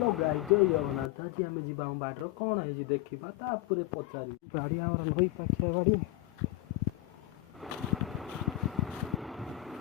Hello guys जय जगन्नाथ आज आम जा बाटर कौन है देखा तापर पचार गाड़ी आम नई पाखिया गाड़ी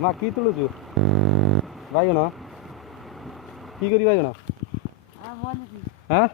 माँ कि तुलुचु बैगण कि करी बैगण हाँ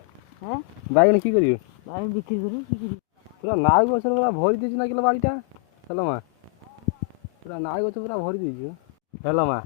बैगण कि करी बिक्री करी पूरा नाग गछ पूरा भरी देछि ना किलो बाड़ीटा हेलो माँ पूरा नाग गछ पूरा भरी देछि हेलो माँ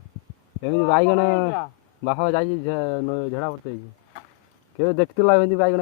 एमती बैगण बापा जा झड़ा पड़ते के देखला एमती बैगण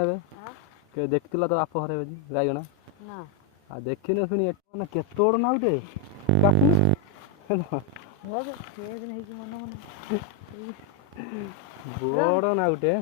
के देखला तो बाप घर बैगण आ देखिन पुणी केत बड़ नाउटे बड़ नाउटे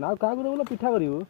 नाउ क्या बोल पिठा करू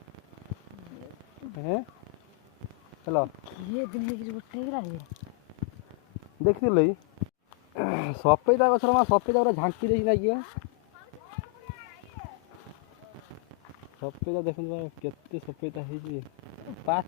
हेलो देखिल सफेदा गछर माँ सफेदा पूरा झांकी देखी ना कि सफेदा देखते केते सफेदा पाँच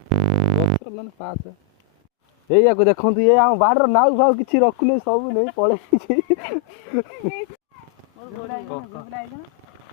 या देखु ये आम बाड़र नाउ फाउ कि रखुने सब नहीं पड़े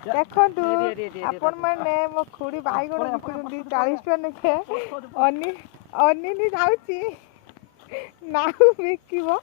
देखु आपण मैंने मो खुड़ी बैगण बिकुंती 40 टका नेखे अनिनी जाउची नाउ बिकिबो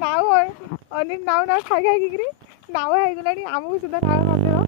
नाउ अनिनी नाउ ना खाई खाई किरी नाउ है गलानी आमु सुधा नाउ खादेबो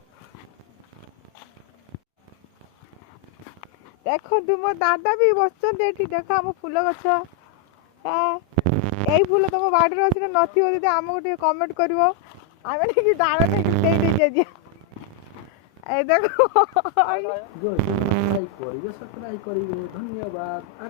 देखो तुम दादा भी बसचन एठी देखो हम फूल गछ यही फूल तुम बाड़ी अच्छी नथिबो जदि आमको टिके कमेंट करिवो आमे टिके दाना टिके दे दे ए देखो सब्सक्राइब करिवे धन्यवाद।